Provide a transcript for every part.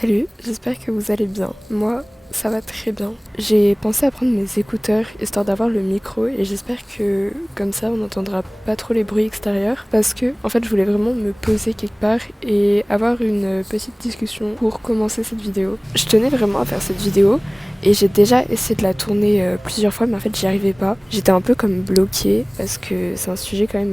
Salut, j'espère que vous allez bien. Moi, ça va très bien. J'ai pensé à prendre mes écouteurs histoire d'avoir le micro et j'espère que comme ça on n'entendra pas trop les bruits extérieurs parce que en fait je voulais vraiment me poser quelque part et avoir une petite discussion pour commencer cette vidéo. Je tenais vraiment à faire cette vidéo et j'ai déjà essayé de la tourner plusieurs fois mais en fait j'y arrivais pas. J'étais un peu comme bloquée parce que c'est un sujet quand même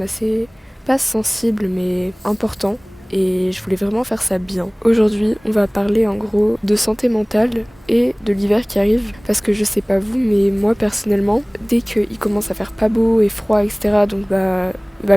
assez pas sensible mais important. Et je voulais vraiment faire ça bien. Aujourd'hui, on va parler en gros de santé mentale et de l'hiver qui arrive. Parce que je sais pas vous, mais moi personnellement, dès qu'il commence à faire pas beau et froid, etc., donc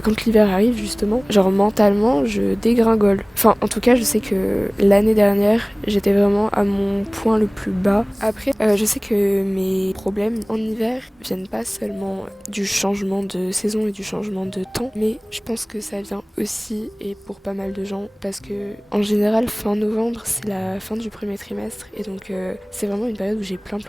quand l'hiver arrive justement, genre mentalement, je dégringole. Enfin, en tout cas, je sais que l'année dernière, j'étais vraiment à mon point le plus bas. Après, je sais que mes problèmes en hiver viennent pas seulement du changement de saison et du changement de temps, mais je pense que ça vient aussi, et pour pas mal de gens, parce que en général, fin novembre, c'est la fin du premier trimestre, et donc c'est vraiment une période où j'ai plein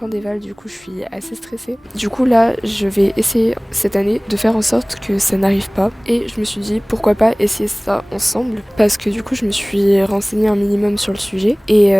d'éval, du coup je suis assez stressée. Du coup là, je vais essayer cette année de faire en sorte que ça n'arrive pas. Et je me suis dit pourquoi pas essayer ça ensemble parce que du coup je me suis renseignée un minimum sur le sujet et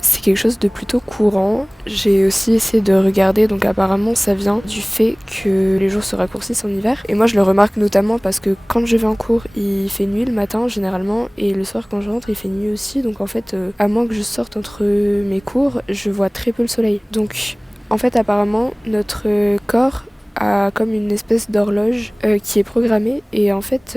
c'est quelque chose de plutôt courant. J'ai aussi essayé de regarder, donc apparemment ça vient du fait que les jours se raccourcissent en hiver et moi je le remarque notamment parce que quand je vais en cours il fait nuit le matin généralement et le soir quand je rentre il fait nuit aussi, donc en fait à moins que je sorte entre mes cours je vois très peu le soleil. Donc en fait apparemment notre corps a comme une espèce d'horloge qui est programmée et en fait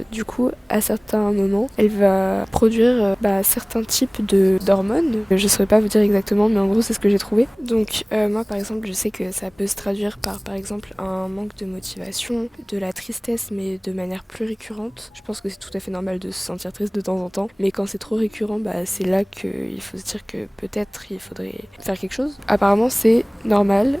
du coup à certains moments elle va produire certains types d'hormones. Je saurais pas vous dire exactement mais en gros c'est ce que j'ai trouvé. Donc moi par exemple je sais que ça peut se traduire par exemple un manque de motivation, de la tristesse mais de manière plus récurrente. Je pense que c'est tout à fait normal de se sentir triste de temps en temps mais quand c'est trop récurrent c'est là qu'il faut se dire que peut-être il faudrait faire quelque chose. Apparemment c'est normal.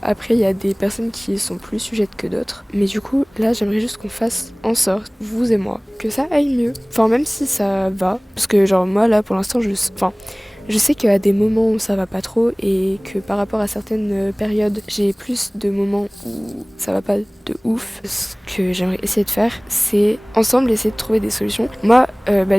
Après il y a des personnes qui sont plus sujettes que d'autres. Mais du coup, là, j'aimerais juste qu'on fasse en sorte, vous et moi, que ça aille mieux. Enfin, même si ça va. Parce que, genre, moi, là, pour l'instant, je sais qu'à des moments où ça va pas trop et que par rapport à certaines périodes, j'ai plus de moments où ça va pas de ouf. Ce que j'aimerais essayer de faire, c'est ensemble essayer de trouver des solutions. Moi,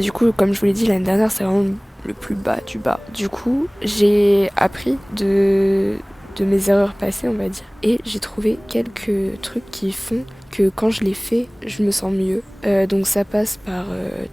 du coup, comme je vous l'ai dit l'année dernière, c'est vraiment le plus bas du bas. Du coup, j'ai appris de mes erreurs passées, on va dire. Et j'ai trouvé quelques trucs qui font que quand je les fais, je me sens mieux. Donc ça passe par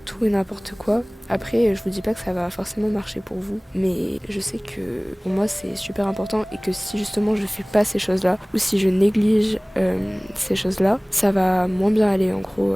tout et n'importe quoi. Après, je vous dis pas que ça va forcément marcher pour vous, mais je sais que pour moi c'est super important et que si justement je fais pas ces choses-là, ou si je néglige ces choses-là, ça va moins bien aller en gros.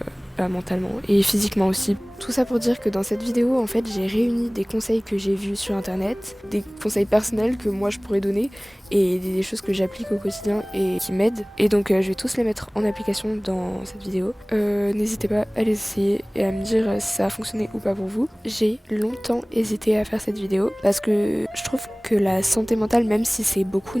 Mentalement et physiquement aussi. Tout ça pour dire que dans cette vidéo, en fait, j'ai réuni des conseils que j'ai vus sur internet, des conseils personnels que moi je pourrais donner et des choses que j'applique au quotidien et qui m'aident. Et donc je vais tous les mettre en application dans cette vidéo. N'hésitez pas à les essayer et à me dire si ça a fonctionné ou pas pour vous. J'ai longtemps hésité à faire cette vidéo parce que je trouve que la santé mentale, même si c'est beaucoup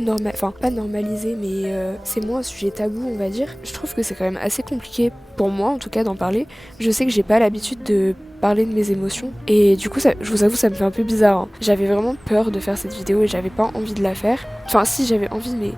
pas normalisé, mais c'est moins un sujet tabou, on va dire, je trouve que c'est quand même assez compliqué pour moi en tout cas d'en parler. Je sais que j'ai pas l'habitude de parler de mes émotions et du coup je vous avoue ça me fait un peu bizarre hein. J'avais vraiment peur de faire cette vidéo et j'avais pas envie de la faire. Enfin si j'avais envie mais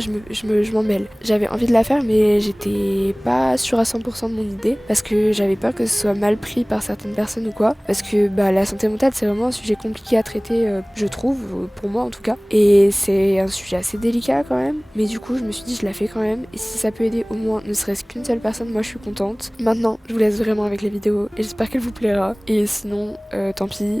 je m'en mêle. J'avais envie de la faire mais j'étais pas sûre à 100% de mon idée parce que j'avais peur que ce soit mal pris par certaines personnes ou quoi. Parce que la santé mentale c'est vraiment un sujet compliqué à traiter je trouve, pour moi en tout cas. Et c'est un sujet assez délicat quand même. Mais du coup je me suis dit je la fais quand même et si ça peut aider au moins ne serait-ce qu'une seule personne, moi je suis contente. Maintenant je vous laisse vraiment avec les vidéos et j'espère qu'elle vous plaira. Et sinon tant pis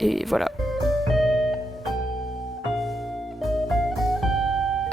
et voilà.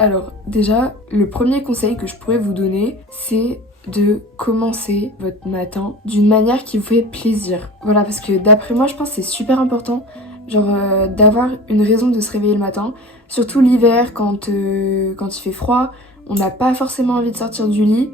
Alors déjà, le premier conseil que je pourrais vous donner, c'est de commencer votre matin d'une manière qui vous fait plaisir. Voilà, parce que d'après moi, je pense que c'est super important, d'avoir une raison de se réveiller le matin. Surtout l'hiver, quand il fait froid, on n'a pas forcément envie de sortir du lit.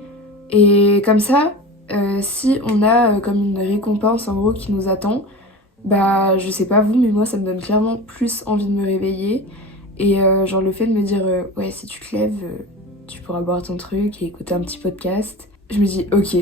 Et comme ça, si on a comme une récompense en gros qui nous attend, je sais pas vous, mais moi ça me donne clairement plus envie de me réveiller. Et le fait de me dire ouais si tu te lèves tu pourras boire ton truc et écouter un petit podcast, je me dis ok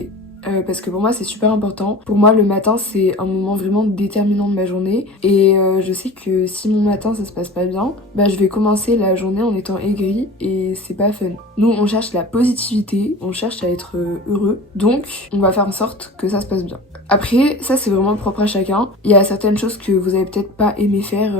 parce que pour moi c'est super important. Pour moi le matin c'est un moment vraiment déterminant de ma journée et je sais que si mon matin ça se passe pas bien, bah je vais commencer la journée en étant aigrie et c'est pas fun. Nous on cherche la positivité, on cherche à être heureux, donc on va faire en sorte que ça se passe bien. Après ça c'est vraiment propre à chacun, il y a certaines choses que vous avez peut-être pas aimé faire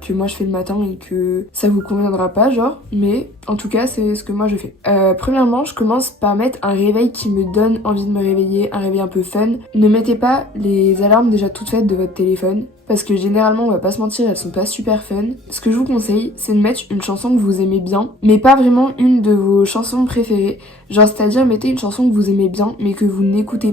que moi je fais le matin et que ça vous conviendra pas genre, mais en tout cas c'est ce que moi je fais. Premièrement je commence par mettre un réveil qui me donne envie de me réveiller, un réveil un peu fun. Ne mettez pas les alarmes déjà toutes faites de votre téléphone parce que généralement on va pas se mentir, elles sont pas super fun. Ce que je vous conseille c'est de mettre une chanson que vous aimez bien, mais pas vraiment une de vos chansons préférées, genre c'est-à-dire mettez une chanson que vous aimez bien mais que vous n'écoutez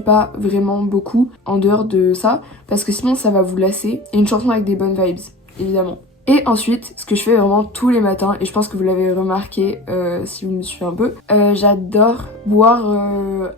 pas vraiment beaucoup en dehors de ça parce que sinon ça va vous lasser, et une chanson avec des bonnes vibes évidemment. Et ensuite, ce que je fais vraiment tous les matins, et je pense que vous l'avez remarqué si vous me suivez un peu, j'adore boire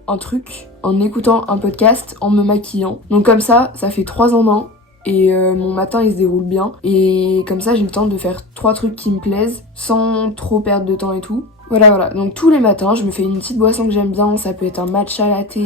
un truc en écoutant un podcast, en me maquillant. Donc comme ça fait 3 en 1, et mon matin il se déroule bien. Et comme ça j'ai le temps de faire 3 trucs qui me plaisent, sans trop perdre de temps et tout. Voilà, donc tous les matins je me fais une petite boisson que j'aime bien, ça peut être un matcha latte,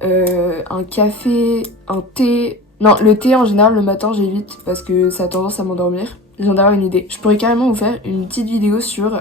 un café, un thé... Non, le thé en général le matin j'évite parce que ça a tendance à m'endormir. Je viens d'avoir une idée. Je pourrais carrément vous faire une petite vidéo sur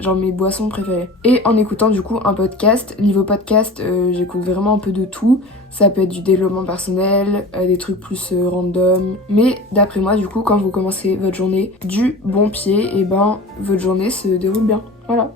genre mes boissons préférées. Et en écoutant du coup un podcast. Niveau podcast, j'écoute vraiment un peu de tout. Ça peut être du développement personnel, des trucs plus random. Mais d'après moi du coup quand vous commencez votre journée du bon pied, et ben votre journée se déroule bien. Voilà.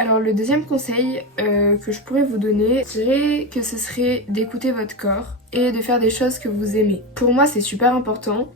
Alors le deuxième conseil que je pourrais vous donner, je dirais que ce serait d'écouter votre corps et de faire des choses que vous aimez. Pour moi c'est super important,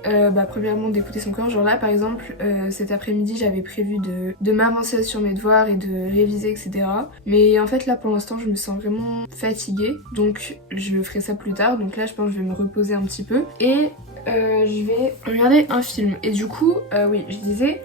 premièrement d'écouter son corps, genre là par exemple cet après-midi j'avais prévu de m'avancer sur mes devoirs et de réviser etc. Mais en fait là pour l'instant je me sens vraiment fatiguée, donc je ferai ça plus tard, donc là je pense que je vais me reposer un petit peu et je vais regarder un film. Et du coup, oui je disais...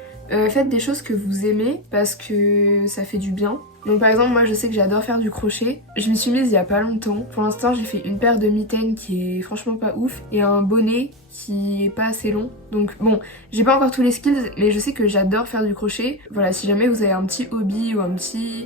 faites des choses que vous aimez parce que ça fait du bien. Donc par exemple moi je sais que j'adore faire du crochet. Je m'y suis mise il y a pas longtemps. Pour l'instant j'ai fait une paire de mitaines qui est franchement pas ouf et un bonnet qui est pas assez long. Donc bon, j'ai pas encore tous les skills mais je sais que j'adore faire du crochet. Voilà, si jamais vous avez un petit hobby ou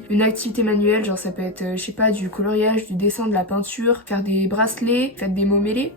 une activité manuelle, genre ça peut être je sais pas du coloriage, du dessin, de la peinture, faire des bracelets, faire des mots mêlés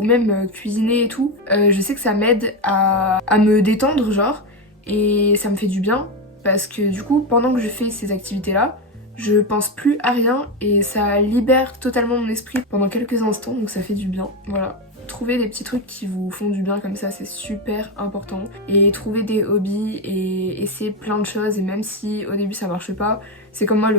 ou même cuisiner et tout. Je sais que ça m'aide à me détendre genre. Et ça me fait du bien parce que du coup pendant que je fais ces activités là je pense plus à rien et ça libère totalement mon esprit pendant quelques instants, donc ça fait du bien. Voilà, trouver des petits trucs qui vous font du bien comme ça c'est super important, et trouver des hobbies et essayer plein de choses, et même si au début ça marche pas, c'est comme moi le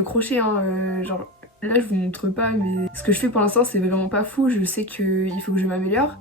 crochet hein, genre là je vous montre pas mais ce que je fais pour l'instant c'est vraiment pas fou, je sais qu'il faut que je m'améliore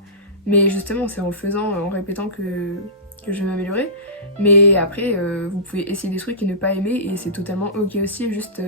mais justement c'est en faisant, en répétant que je vais m'améliorer. Mais après vous pouvez essayer des trucs et ne pas aimer et c'est totalement ok aussi, juste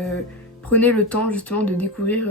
prenez le temps justement de découvrir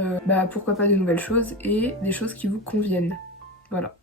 pourquoi pas de nouvelles choses et des choses qui vous conviennent. Voilà.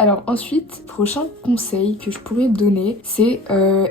Alors ensuite, prochain conseil que je pourrais donner, c'est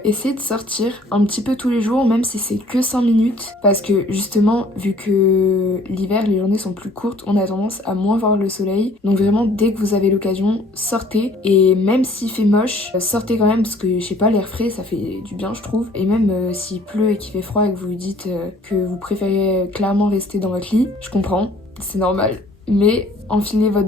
essayer de sortir un petit peu tous les jours, même si c'est que 5 minutes, parce que justement, vu que l'hiver, les journées sont plus courtes, on a tendance à moins voir le soleil. Donc vraiment, dès que vous avez l'occasion, sortez, et même s'il fait moche, sortez quand même, parce que je sais pas, l'air frais, ça fait du bien je trouve. Et même s'il pleut et qu'il fait froid et que vous dites que vous préférez clairement rester dans votre lit, je comprends, c'est normal. Mais enfilez votre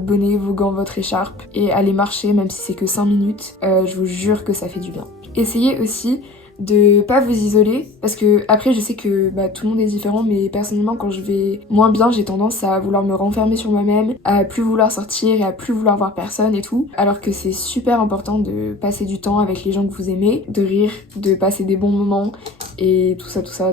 bonnet, vos gants, votre écharpe et allez marcher, même si c'est que 5 minutes, je vous jure que ça fait du bien. Essayez aussi de pas vous isoler, parce que après je sais que tout le monde est différent, mais personnellement quand je vais moins bien j'ai tendance à vouloir me renfermer sur moi-même, à plus vouloir sortir et à plus vouloir voir personne et tout, alors que c'est super important de passer du temps avec les gens que vous aimez, de rire, de passer des bons moments et tout ça,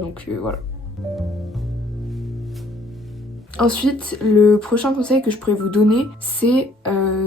donc voilà. Ensuite, le prochain conseil que je pourrais vous donner, c'est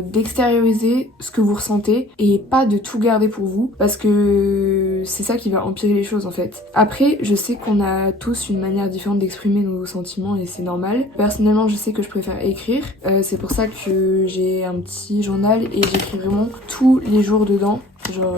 d'extérioriser ce que vous ressentez et pas de tout garder pour vous, parce que c'est ça qui va empirer les choses en fait. Après, je sais qu'on a tous une manière différente d'exprimer nos sentiments et c'est normal. Personnellement, je sais que je préfère écrire, c'est pour ça que j'ai un petit journal et j'écris vraiment tous les jours dedans, genre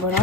voilà.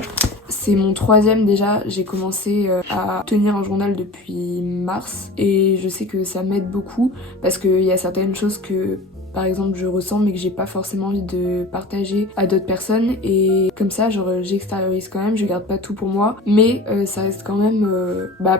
c'est mon 3e déjà, j'ai commencé à tenir un journal depuis mars et je sais que ça m'aide beaucoup parce qu'il y a certaines choses que par exemple je ressens mais que j'ai pas forcément envie de partager à d'autres personnes et comme ça genre j'extériorise quand même, je garde pas tout pour moi mais ça reste quand même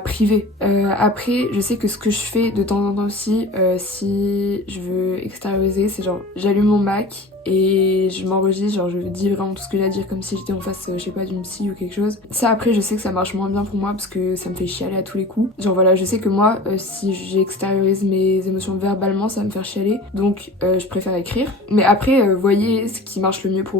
privé. Après je sais que ce que je fais de temps en temps aussi si je veux extérioriser c'est genre j'allume mon Mac et je m'enregistre, genre je dis vraiment tout ce que j'ai à dire comme si j'étais en face, je sais pas, d'une psy ou quelque chose. Ça après je sais que ça marche moins bien pour moi parce que ça me fait chialer à tous les coups. Genre voilà, je sais que moi si j'extériorise mes émotions verbalement ça va me faire chialer, donc je préfère écrire. Mais après voyez ce qui marche le mieux pour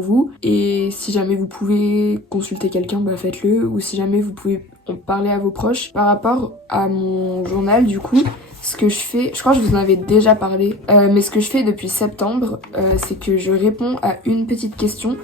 vous et si jamais vous pouvez consulter quelqu'un, bah faites-le, ou si jamais vous pouvez parler à vos proches. Par rapport à mon journal du coup, ce que je fais, je crois que je vous en avais déjà parlé, mais ce que je fais depuis septembre, c'est que je réponds à une petite question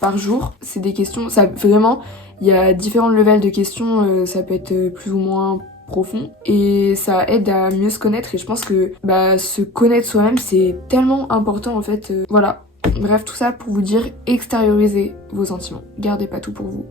par jour. C'est des questions, ça vraiment, il y a différents levels de questions, ça peut être plus ou moins profond et ça aide à mieux se connaître et je pense que se connaître soi-même c'est tellement important en fait. Voilà, bref tout ça pour vous dire extériorisez vos sentiments, gardez pas tout pour vous.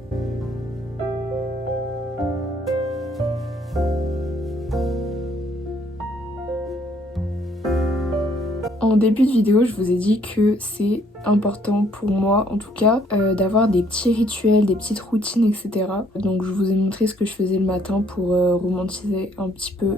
En début de vidéo, je vous ai dit que c'est important pour moi en tout cas d'avoir des petits rituels, des petites routines, etc. Donc je vous ai montré ce que je faisais le matin pour romantiser un petit peu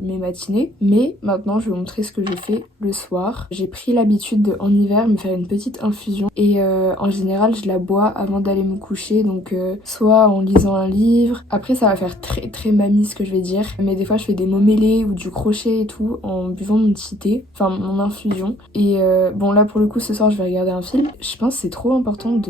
mes matinées. Mais maintenant je vais vous montrer ce que je fais le soir. J'ai pris l'habitude de, en hiver, me faire une petite infusion et en général je la bois avant d'aller me coucher, donc soit en lisant un livre. Après ça va faire très très mamie ce que je vais dire, mais des fois je fais des mots mêlés ou du crochet et tout en buvant mon petit thé, enfin mon infusion. Et bon là pour le coup ce soir je vais regarder un film. Je pense que c'est trop important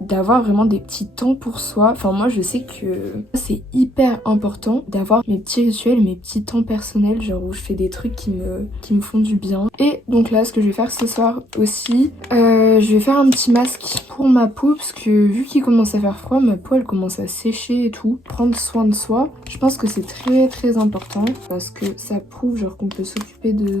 d'avoir vraiment des petits temps pour soi. Enfin moi je sais que c'est hyper important d'avoir mes petits rituels, mes petits temps personnels, genre où je fais des trucs qui me font du bien. Et donc là ce que je vais faire ce soir aussi, je vais faire un petit masque pour ma peau parce que vu qu'il commence à faire froid, ma peau elle commence à sécher et tout. Prendre soin de soi, je pense que c'est très très important parce que ça prouve genre qu'on peut s'occuper de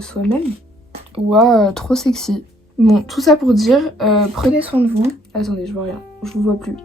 soi-même. Ouah, trop sexy. Bon, tout ça pour dire, prenez soin de vous. Attendez, je vois rien. Je vous vois plus.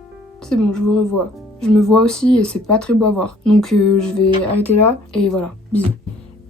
C'est bon, je vous revois. Je me vois aussi et c'est pas très beau à voir. Donc je vais arrêter là et voilà. Bisous.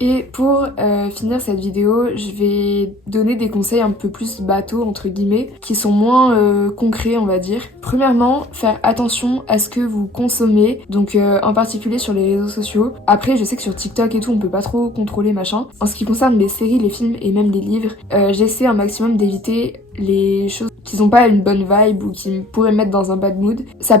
Et pour finir cette vidéo, je vais donner des conseils un peu plus bateaux entre guillemets, qui sont moins concrets on va dire. Premièrement, faire attention à ce que vous consommez, donc en particulier sur les réseaux sociaux. Après je sais que sur TikTok et tout on peut pas trop contrôler machin. En ce qui concerne les séries, les films et même les livres, j'essaie un maximum d'éviter les choses qui ont pas une bonne vibe ou qui pourraient me mettre dans un bad mood. Ça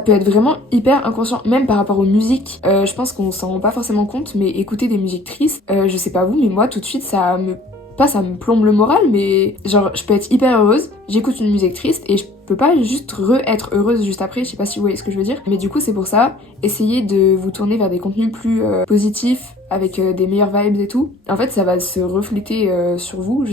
peut être vraiment hyper inconscient, même par rapport aux musiques. Je pense qu'on s'en rend pas forcément compte, mais écouter des musiques tristes, je sais pas vous, mais moi tout de suite ça me plombe le moral, mais genre je peux être hyper heureuse, j'écoute une musique triste et je peux pas juste être heureuse juste après, je sais pas si vous voyez ce que je veux dire, mais du coup c'est pour ça, essayez de vous tourner vers des contenus plus positifs, avec des meilleures vibes et tout. En fait ça va se refléter sur vous, je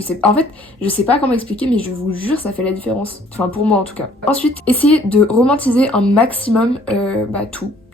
sais pas comment expliquer, mais je vous jure ça fait la différence, enfin pour moi en tout cas. Ensuite, essayez de romantiser un maximum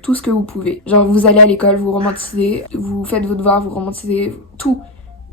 tout ce que vous pouvez. Genre vous allez à l'école, vous romantisez, vous faites vos devoirs, vous romantisez tout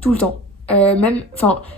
le temps.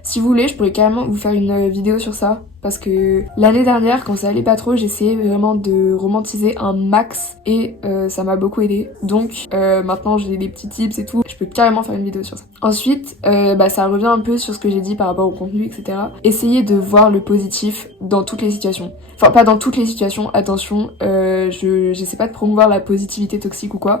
Si vous voulez, je pourrais carrément vous faire une vidéo sur ça. Parce que l'année dernière, quand ça allait pas trop, j'essayais vraiment de romantiser un max et ça m'a beaucoup aidé. Donc maintenant j'ai des petits tips et tout, je peux carrément faire une vidéo sur ça. Ensuite, ça revient un peu sur ce que j'ai dit par rapport au contenu, etc. Essayez de voir le positif dans toutes les situations. Enfin, pas dans toutes les situations, attention, j'essaie pas de promouvoir la positivité toxique ou quoi.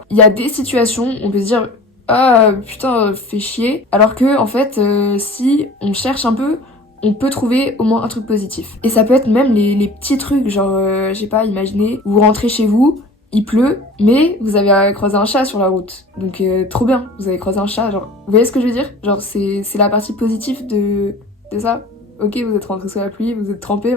Il y a des situations, on peut se dire ah putain fait chier, alors que en fait si on cherche un peu on peut trouver au moins un truc positif. Et ça peut être même les petits trucs, genre je sais pas, imaginez vous rentrez chez vous, il pleut mais vous avez croisé un chat sur la route, donc trop bien, vous avez croisé un chat, genre vous voyez ce que je veux dire, genre c'est la partie positive de ça. Ok, vous êtes rentré sous la pluie, vous êtes trempé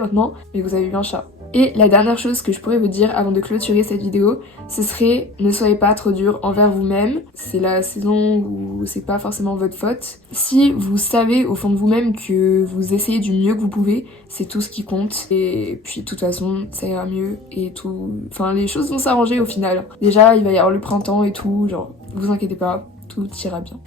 maintenant, mais vous avez vu un chat. Et la dernière chose que je pourrais vous dire avant de clôturer cette vidéo, ce serait ne soyez pas trop dur envers vous-même. C'est la saison où c'est pas forcément votre faute. Si vous savez au fond de vous-même que vous essayez du mieux que vous pouvez, c'est tout ce qui compte. Et puis de toute façon, ça ira mieux et tout. Enfin, les choses vont s'arranger au final. Déjà, il va y avoir le printemps et tout, genre, vous inquiétez pas. Tout ira bien.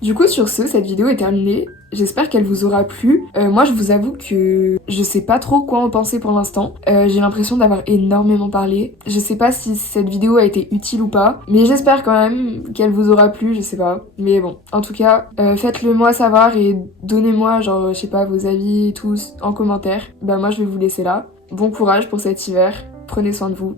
Du coup sur ce, cette vidéo est terminée. J'espère qu'elle vous aura plu. Moi je vous avoue que je sais pas trop quoi en penser pour l'instant. J'ai l'impression d'avoir énormément parlé. Je sais pas si cette vidéo a été utile ou pas, mais j'espère quand même qu'elle vous aura plu, je sais pas. Mais bon, en tout cas, faites-le moi savoir et donnez-moi genre, je sais pas, vos avis tous en commentaire. Bah moi je vais vous laisser là. Bon courage pour cet hiver, prenez soin de vous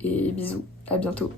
et bisous, à bientôt.